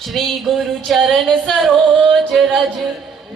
श्री गुरु चरण सरोज रज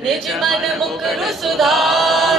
निज मन मुकुर सुधार।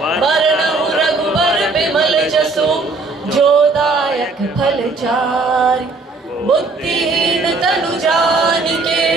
वरणहु रघुबर बिमल जसु जो दायक फल चारि। बुद्धिहीन तनु जानिके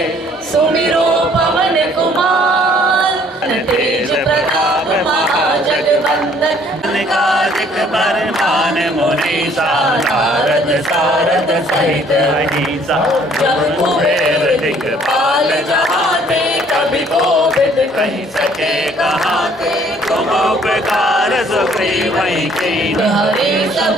सुमिरो पवन कुमार। तेज प्रताप महाजगवंदन कार्तिक बरमान मुनीसा। नारद सारद सहित अहिंसा। जब कुबेर दिखपाल जहाते कभी कोविद कही सके कहाते। तुम उपकार सुग्रीव कीन्ही। हरे सब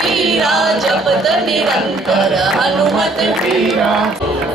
पीरा जपत निरंतर हनुमत पीरा।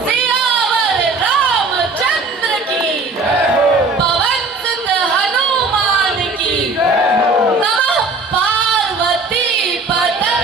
सियावर रामचंद्र की पवन सुत हनुमान की। नमः पार्वती पते।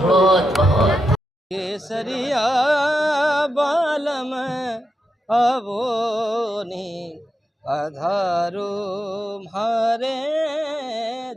बहुत बहुत केसरिया बालम अवोनी अधारो मारे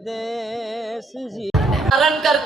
देश जी। धारण कर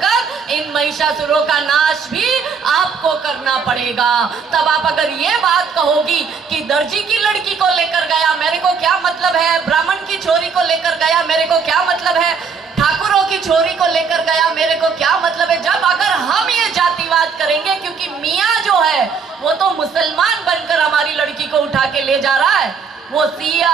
इन महिषासुरों का नाश भी आपको करना पड़ेगा। तब आप अगर ये बात कहोगी कि दर्जी की लड़की को लेकर गया मेरे को क्या मतलब है, ब्राह्मण की छोरी को लेकर गया मेरे को क्या मतलब है, ठाकुरों की छोरी को लेकर गया मेरे को क्या मतलब है। जब अगर हम ये जातिवाद करेंगे, क्योंकि मियाँ जो है वो तो मुसलमान बनकर हमारी लड़की को उठा के ले जा रहा है। वो सिया,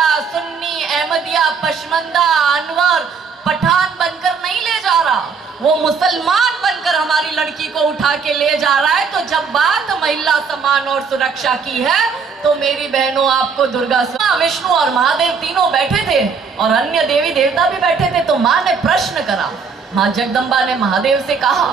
सुन्नी, अहमदिया, पशमंदा, अनवर, पठान बनकर नहीं ले जा रहा, वो मुसलमान बनकर हमारी लड़की को उठा के ले जा रहा है। तो जब बात महिला सम्मान और सुरक्षा की है तो मेरी बहनों आपको दुर्गा, विष्णु और महादेव तीनों बैठे थे और अन्य देवी देवता भी बैठे थे। तो माँ ने प्रश्न करा, माँ जगदम्बा ने महादेव से कहा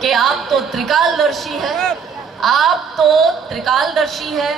कि आप तो त्रिकालदर्शी है, आप तो त्रिकालदर्शी है,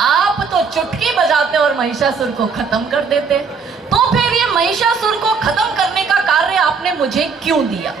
आप तो चुटकी बजाते और महिषासुर को खत्म कर देते, तो फिर ये महिषासुर को खत्म करने का कार्य आपने मुझे क्यों दिया।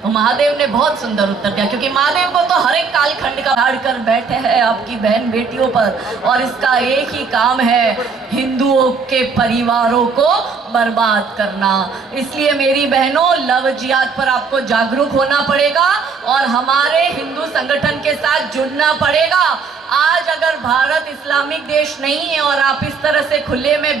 तो महादेव ने बहुत सुंदर उत्तर दिया, क्योंकि महादेव को तो हर एक कालखंड का हाड़ कर बैठे हैं आपकी बहन बेटियों पर, और इसका एक ही काम है हिंदुओं के परिवारों को बर्बाद करना। इसलिए मेरी बहनों, लव जिहाद पर आपको जागरूक होना पड़ेगा और हमारे हिंदू संगठन के साथ जुड़ना पड़ेगा। आज अगर भारत इस्लामिक देश नहीं है और आप इस तरह से खुले में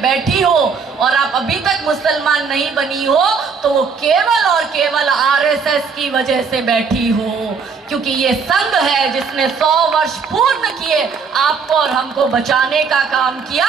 बैठी हो और आप अभी तक मुसलमान नहीं बनी हो, तो वो केवल और केवल आरएसएस की वजह से बैठी हो, क्योंकि ये संघ है जिसने 100 वर्ष पूर्ण किए आपको और हमको बचाने का काम किया।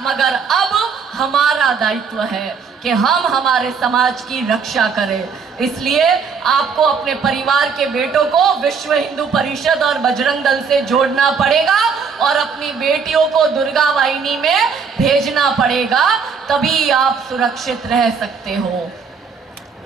मगर अब हमारा दायित्व है कि हम हमारे समाज की रक्षा करें। इसलिए आपको अपने परिवार के बेटों को विश्व हिंदू परिषद और बजरंग दल से जोड़ना पड़ेगा और अपनी बेटियों को दुर्गा वाहिनी में भेजना पड़ेगा, तभी आप सुरक्षित रह सकते हो।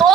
तो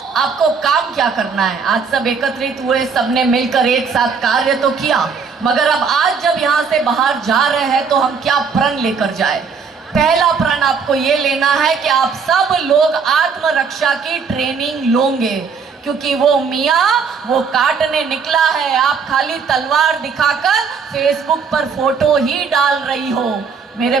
आपको काम क्या करना है? आज सब एकत्रित हुए, सबने मिलकर एक साथ कार्य तो किया, मगर अब आज जब यहाँ से बाहर जा रहे हैं तो हम क्या प्रण लेकर जाए? पहला प्रण आपको ये लेना है कि आप सब लोग आत्मरक्षा की ट्रेनिंग लोगे, क्योंकि वो मियाँ वो काटने निकला है। आप खाली तलवार दिखाकर फेसबुक पर फोटो ही डाल रही हो। मेरे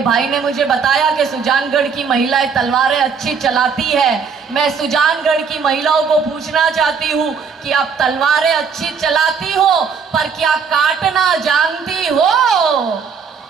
भाई ने मुझे बताया कि सुजानगढ़ की महिलाएं तलवारें अच्छी चलाती है। मैं सुजानगढ़ की महिलाओं को पूछना चाहती हूँ कि आप तलवारें अच्छी चलाती हो पर क्या काटना जानती हो?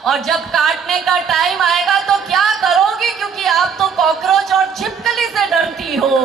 और जब काटने का टाइम आएगा तो क्या करोगी, क्योंकि आप तो कॉकरोच और छिपकली से डरती हो।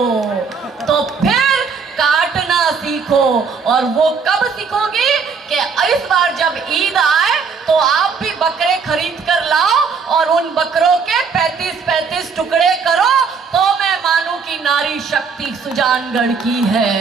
तो फिर काटना सीखो, और वो कब सीखोगी कि इस बार जब ईद आए तो आप भी बकरे खरीद कर लाओ और उन बकरों के 35-35 टुकड़े करो, तो मैं मानूं कि नारी शक्ति सुजानगढ़ की है।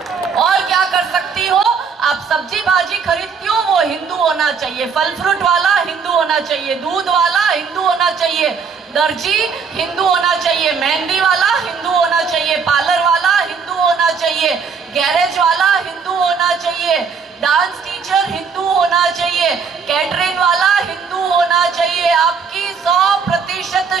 और क्या कर सकती हो? आप सब्जी भाजी खरीदती हो, वो हिंदू होना चाहिए, फल फ्रूट वाला हिंदू होना चाहिए, दूध वाला हिंदू होना चाहिए, दर्जी हिंदू होना चाहिए, मेहंदी वाला हिंदू होना चाहिए, पार्लर वाला हिंदू होना चाहिए, गैरेज वाला हिंदू होना चाहिए, डांस टीचर हिंदू होना चाहिए, कैटरिंग वाला हिंदू होना चाहिए। आपकी 100%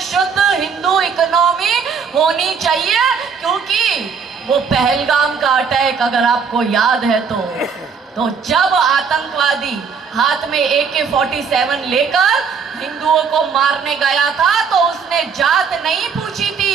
शुद्ध हिंदू इकोनॉमी होनी चाहिए, क्योंकि वो पहलगाम का अटैक अगर आपको याद है तो जब आतंकवादी हाथ में AK-47 लेकर हिंदुओं को मारने गया था तो उसने जात नहीं पूछी थी,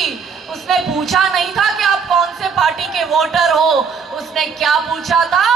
उसने पूछा नहीं था कि आप कौन से पार्टी के के वोटर हो, उसने क्या पूछा था?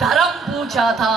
धर्म पूछा था।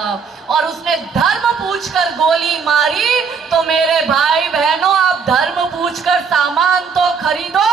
और उसने धर्म पूछकर गोली मारी। तो मेरे भाई बहनों, आप धर्म पूछकर सामान तो खरीदो।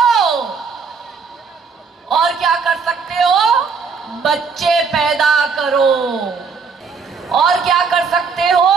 और क्या कर सकते हो? बच्चे पैदा करो। और क्या कर सकते हो?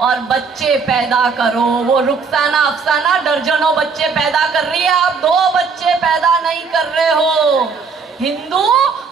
और बच्चे पैदा करो। वो रुखसाना अफसाना दर्जनों बच्चे पैदा कर रही है, आप 2 बच्चे पैदा नहीं कर रहे हो। हिंदू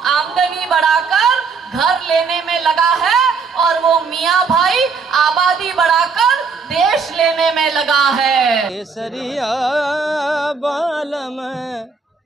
आमदनी बढ़ाकर घर लेने में लगा है और वो मियाँ भाई आबादी बढ़ाकर देश लेने में लगा है। केसरिया बालम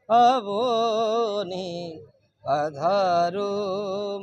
अवोनी अधारो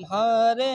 मारे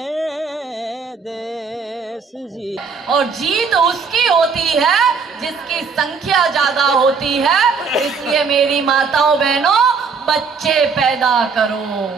देश जी। और जीत उसकी होती है जिसकी संख्या ज्यादा होती है। इसलिए मेरी माताओं बहनों, बच्चे पैदा करो।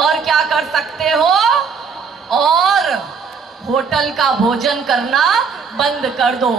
और क्या कर सकते हो? और होटल का भोजन करना बंद कर दो।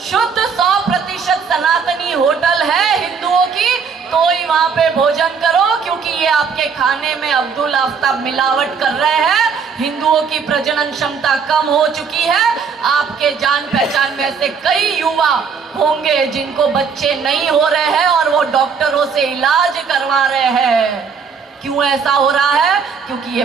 शुद्ध 100% सनातनी होटल है हिंदुओं की, तो ही वहां पे भोजन करो, क्योंकि ये आपके खाने में अब्दुल आफ्ताब मिलावट कर रहे हैं। हिंदुओं की प्रजनन क्षमता कम हो चुकी है। आपके जान पहचान में ऐसे कई युवा होंगे जिनको बच्चे नहीं हो रहे हैं और वो डॉक्टरों से इलाज करवा रहे हैं। क्यों ऐसा हो रहा है? क्योंकि ये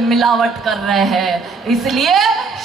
मिलावट कर रहे हैं। इसलिए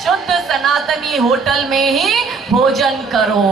शुद्ध सनातनी होटल में ही भोजन करो।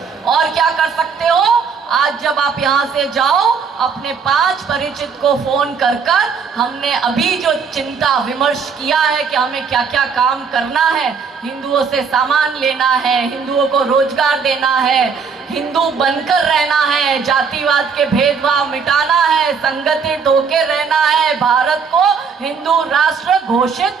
और क्या कर सकते हो? आज जब आप यहाँ से जाओ, अपने 5 परिचित को फोन कर कर हमने अभी जो चिंता विमर्श किया है कि हमें क्या क्या काम करना है, हिंदुओं से सामान लेना है, हिंदुओं को रोजगार देना है, हिंदू बनकर रहना है, जातिवाद के भेदभाव मिटाना है, संगठित होकर रहना है, भारत को हिंदू राष्ट्र घोषित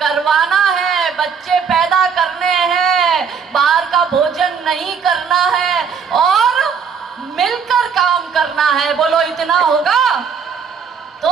करवाना है, बच्चे पैदा करने हैं, बाहर का भोजन नहीं करना है और मिलकर काम करना है। बोलो इतना होगा? तो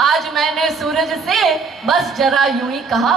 आज मैंने सूरज से बस जरा यूं ही कहा,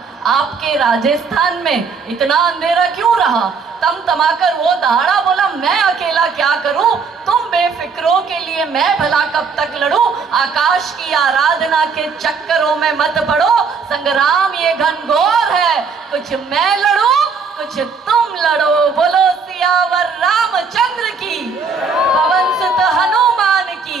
आपके राजस्थान में इतना अंधेरा क्यों रहा? तम तमाकर वो दहाड़ा बोला, मैं अकेला क्या करूं, तुम बेफिक्रों के लिए मैं भला कब तक लड़ूं। आकाश की आराधना के चक्करों में मत पड़ो, संग्राम ये घनघोर है, कुछ मैं लड़ूं कुछ तुम लड़ो। बोलो सियावर रामचंद्र की, पवन सुत हनुमान की।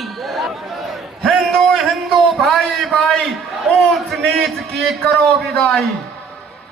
हिंदू हिंदू भाई भाई, ऊंच नीच की करो विदाई।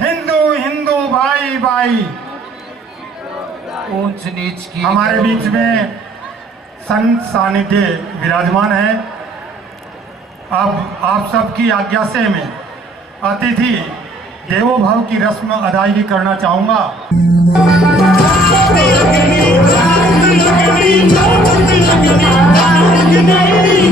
हिंदू हिंदू भाई भाई, ऊंच नीच की। हमारे बीच में संत सानिध्य विराजमान है। अब आप सबकी आज्ञा से मैं अतिथि देवो भव की रस्म अदायगी करना चाहूंगा।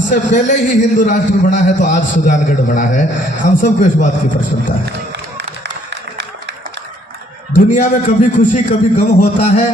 से पहले ही हिंदू राष्ट्र बना है तो आज सुजानगढ़ बना है। हम सबको इस बात की प्रसन्नता है। दुनिया में कभी खुशी कभी गम होता है।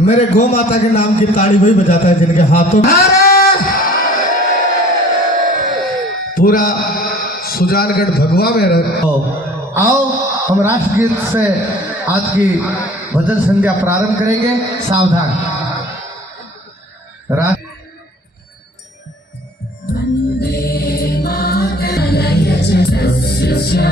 मेरे गौ माता के नाम की ताड़ी वही बजाता है जिनके हाथों पूरा सुजानगढ़ भगवा में आओ हम राष्ट्रगीत से आज की भजन संध्या प्रारंभ करेंगे। सावधान।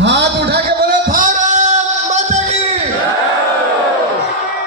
हाथ उठा के बोले भारत माता की,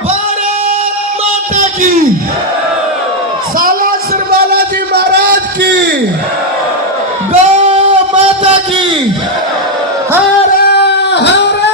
भारत माता की, सालासर बालाजी महाराज की, गौ माता की, हरा हरा।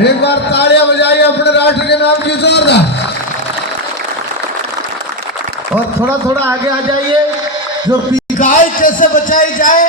एक बार तालियां बजाइए अपने राष्ट्र के नाम की जोरदार। और थोड़ा थोड़ा आगे आ जाइए। जो गाय कैसे बचाई जाए,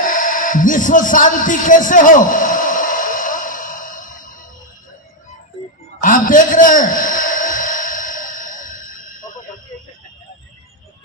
विश्व शांति कैसे हो, आप देख रहे हैं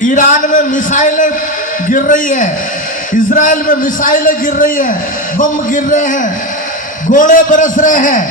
ईरान में मिसाइलें गिर रही है, इजराइल में मिसाइलें गिर रही है, बम गिर रहे हैं, गोले बरस रहे हैं।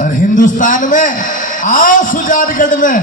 और हिंदुस्तान में आओ सुजानगढ़ में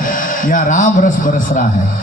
या राम रस बरस रहा है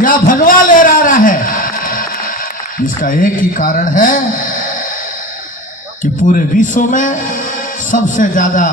या भगवा लहरा रहा है। इसका एक ही कारण है कि पूरे विश्व में सबसे ज्यादा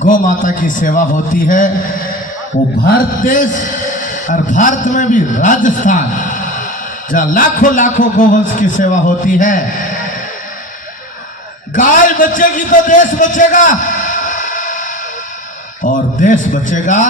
गौ माता की सेवा होती है वो भारत देश, और भारत में भी राजस्थान, जहां लाखों लाखों गोवंश की सेवा होती है। गाय बचेगी तो देश बचेगा, और देश बचेगा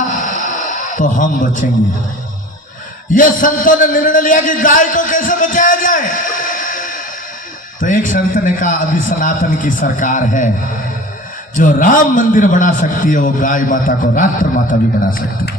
तो हम बचेंगे। ये संतों ने निर्णय लिया कि गाय को कैसे बचाया जाए। तो एक संत ने कहा अभी सनातन की सरकार है, जो राम मंदिर बना सकती है वो गाय माता को राष्ट्र माता भी बना सकती है।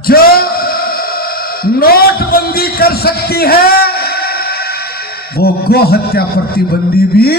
जो नोटबंदी कर सकती है वो गो हत्या प्रतिबंधी भी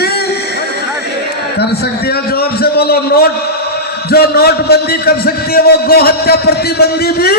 कर सकती है। जोर से बोलो, जो नोटबंदी कर सकती है वो गो हत्या प्रतिबंधी भी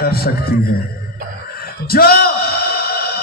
कर सकती है। जो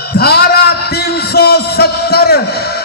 धारा 370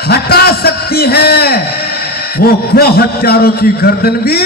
हटा सकती है वो गो हत्यारों की गर्दन भी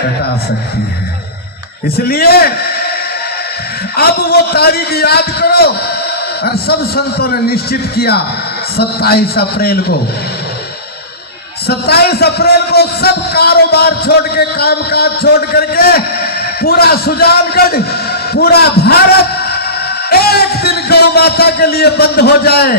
कटा सकती है। इसलिए अब वो तारीख याद करो। और सब संतों ने निश्चित किया 27 अप्रैल को, 27 अप्रैल को सब कारोबार छोड़ के, कामकाज छोड़ करके पूरा सुजानगढ़, पूरा भारत एक दिन गौ माता के लिए बंद हो जाए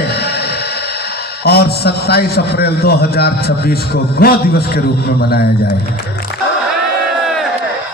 और 27 अप्रैल 2026 को गौ दिवस के रूप में मनाया जाए।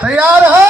तैयार हो?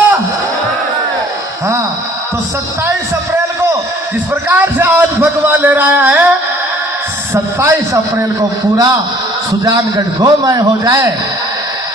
हाँ, तो 27 अप्रैल को जिस प्रकार से आज भगवा लहराया है, 27 अप्रैल को पूरा सुजानगढ़ गोमय हो जाए।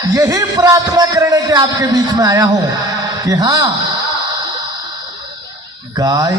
यही प्रार्थना करने के आपके बीच में आया हूं कि हाँ, गाय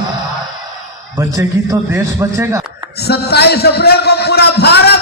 बचेगी तो देश बचेगा। 27 अप्रैल को पूरा भारत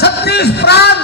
36 प्रांत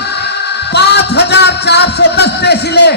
5410 तहसीलें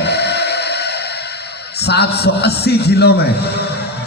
780 जिलों में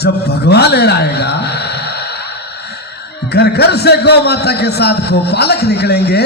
जब भगवा लहराएगा, घर घर से गौ माता के साथ गोपालक निकलेंगे।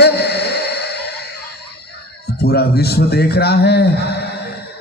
पूरा विश्व देख रहा है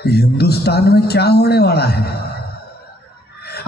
हिंदुस्तान में क्या होने वाला है।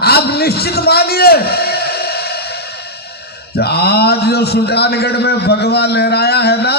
आप निश्चित मानिए, आज जो सुजानगढ़ में भगवा लहराया है ना,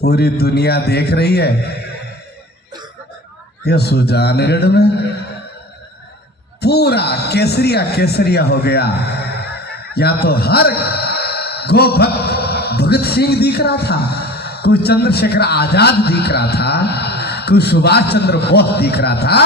पूरी दुनिया देख रही है। ये सुजानगढ़ में पूरा केसरिया केसरिया हो गया। या तो हर गो भक्त भगत सिंह दिख रहा था, कोई चंद्रशेखर आजाद दिख रहा था, कोई सुभाष चंद्र बोस दिख रहा था,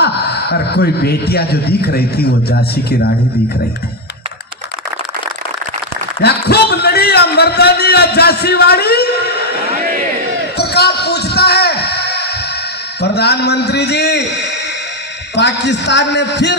और कोई बेटियां जो दिख रही थी वो झांसी की रानी दिख रही थी। या खूब लड़ी या मर्दानी या झांसी वाली। सरकार पूछता है, प्रधानमंत्री जी, पाकिस्तान ने फिर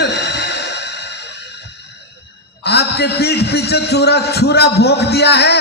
आपके पीठ पीछे छुरा भोंक दिया है,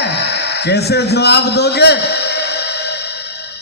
कैसे जवाब दोगे?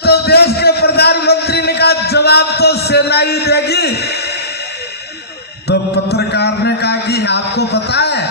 तो देश के प्रधानमंत्री ने कहा जवाब तो सेना ही देगी। तो पत्रकार पत्रकार ने कहा कि आपको पता है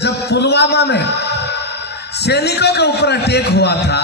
जब पुलवामा में सैनिकों के ऊपर अटैक हुआ था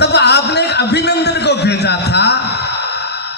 तब आपने एक अभिनंदन को भेजा था,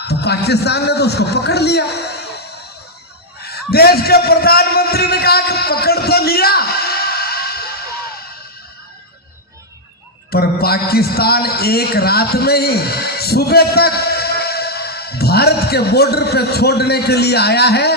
तो पाकिस्तान ने तो उसको पकड़ लिया। देश के प्रधानमंत्री ने कहा कि पकड़ तो लिया, पर पाकिस्तान एक रात में ही सुबह तक भारत के बॉर्डर पे छोड़ने के लिए आया है।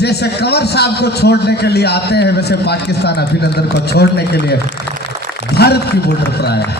जैसे कंवर साहब को छोड़ने के लिए आते हैं, वैसे पाकिस्तान अभिनंदन को छोड़ने के लिए भारत की बॉर्डर पर आया है।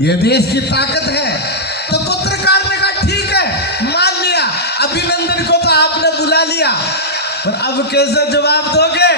यह देश की ताकत है। तो पत्रकार ने कहा ठीक है, मान लिया, अभिनंदन को तो आपने बुला लिया, पर अब कैसे जवाब दोगे?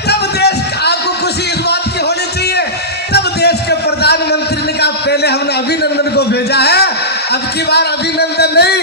तब देश, आपको खुशी इस बात की होनी चाहिए, तब देश के प्रधानमंत्री ने कहा पहले हमने अभिनंदन को भेजा है, अब की बार अभिनंदन नहीं,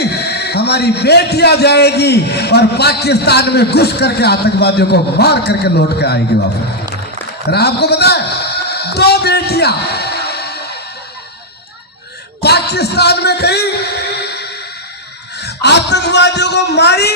हमारी बेटियां जाएगी और पाकिस्तान में घुस करके आतंकवादियों को मार करके लौट के आएगी वापस। और आपको पता है 2 बेटियां पाकिस्तान में गई, आतंकवादियों को मारी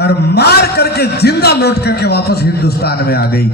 और मार करके जिंदा लौट करके वापस हिंदुस्तान में आ गई।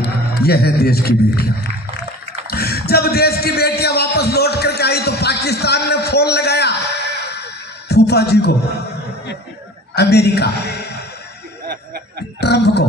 यह है देश की बेटियां। जब देश की बेटियां वापस लौट करके आई तो पाकिस्तान ने फोन लगाया फूफा जी को, अमेरिका, ट्रंप को,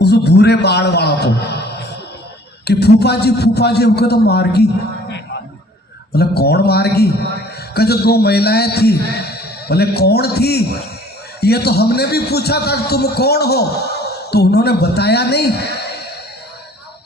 उस भूरे बाल वाला को, कि फूफा जी हमको तो मारगी। बोले कौन मारगी? कि जो 2 महिलाएं थी। बोले कौन थी? ये तो हमने भी पूछा था तुम कौन हो, तो उन्होंने बताया नहीं।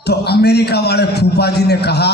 तो अमेरिका वाले फूफा जी ने कहा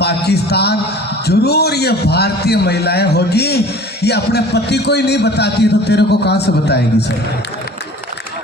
पाकिस्तान जरूर ये भारतीय महिलाएं होगी, ये अपने पति को ही नहीं बताती तो तेरे को कहां से बताएगी सर?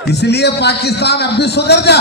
इसलिए पाकिस्तान अब भी सुधर जा।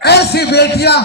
ऐसी बेटियां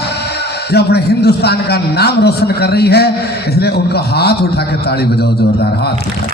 जो अपने हिंदुस्तान का नाम रोशन कर रही है, इसलिए उनका हाथ उठा के ताली बजाओ, जोरदार हाथ उठा।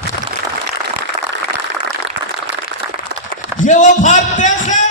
ये वो भारत देश है।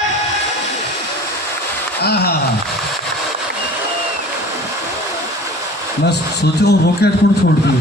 मैं सोचो रॉकेट कौन छोड़ दूं।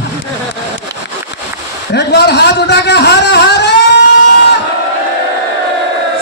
एक बार हाथ उठा के हारे हारे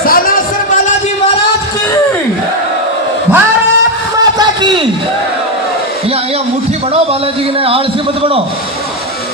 सालासर बालाजी महाराज की, भारत माता की। या मुट्ठी बढ़ाओ बालाजी की, नहीं आलसी मत बढ़ो।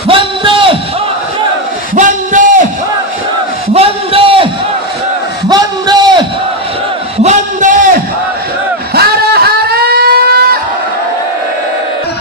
वंदे वंदे वंदे वंदे वंदे, हरे हरे।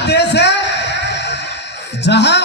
देश है जहां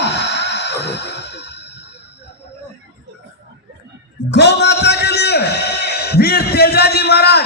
गौ माता के लिए वीर तेजाजी महाराज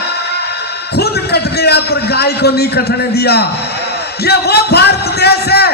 खुद कट गया पर गाय को नहीं कटने दिया। ये वो भारत देश है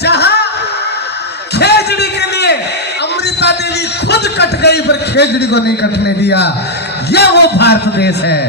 जहां खेजड़ी के लिए अमृता देवी खुद कट गई पर खेजड़ी को नहीं कटने दिया। ये वो भारत देश है।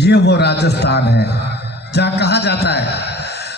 ये वो राजस्थान है जहां कहा जाता है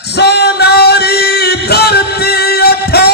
सोनारी धरती अठे,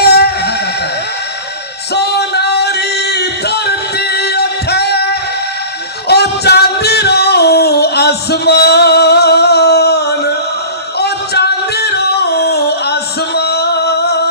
सोनारी धरती अठे, ओ चांदी रो आसमान, ओ चांदी रो आसमान,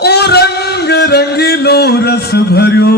ओ रंग रंगीलो रस भरियो,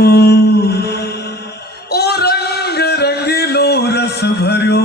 ओ रंग रंगीलो रस भरियो,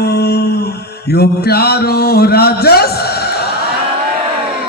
यो प्यारो राजस्थान।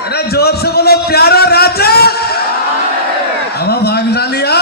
अरे जोर से बोलो प्यारो राजस्थान। अब भाग जा लिया,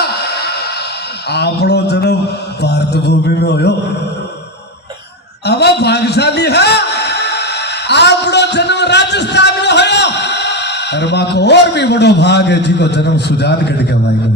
आपड़ो जन्म भारत भूमि में होयो। अब भाग्यशाली है, आपड़ो जन्म राजस्थान में होयो। और मां को और भी बड़ो भाग है जिको जन्म सुजानगढ़ के भाई को।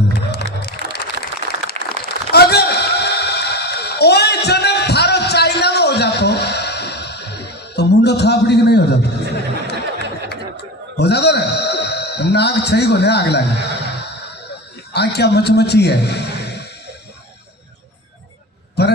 अगर ओए जन्म थारो चाइना में हो जातो तो मुंडो थापड़ी के नहीं हो जाता, हो जाता ना। नाक छई को ले आग लागे, आग क्या मचमची है। पर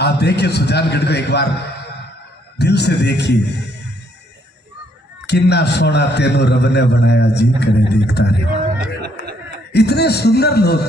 आप देखिए सुजानगढ़ को एक बार दिल से देखिए, किन्ना सोना तेनो रब ने बनाया जी करे देखता रहे। इतने सुंदर लोग,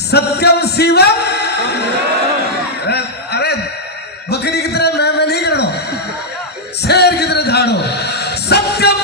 सत्यम शिवम। अरे बकरी की तरह मैं नहीं करो, शेर की तरह झाड़ो। सत्यम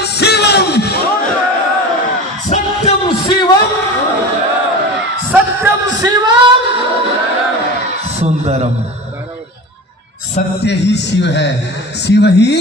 सत्य ही शिव है, शिव ही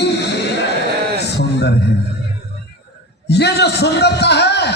सुंदर है। ये जो सुंदरता है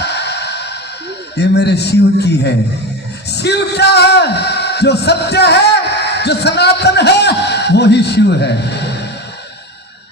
ये मेरे शिव की है। शिव क्या है? जो सत्य है, जो सनातन है, वो ही शिव है।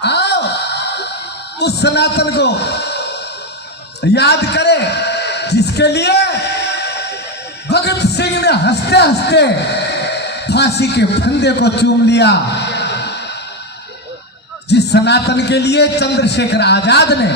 आओ उस सनातन को याद करें जिसके लिए भगत सिंह ने हंसते हंसते फांसी के फंदे को चूम लिया, जिस सनातन के लिए चंद्रशेखर आजाद ने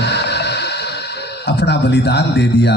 अपना बलिदान दे दिया,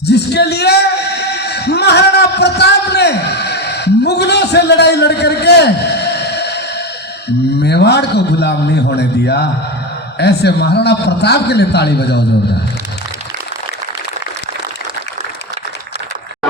जिसके लिए महाराणा प्रताप ने मुगलों से लड़ाई लड़ करके मेवाड़ को गुलाम नहीं होने दिया। ऐसे महाराणा प्रताप के लिए ताली बजाओ जोरदार।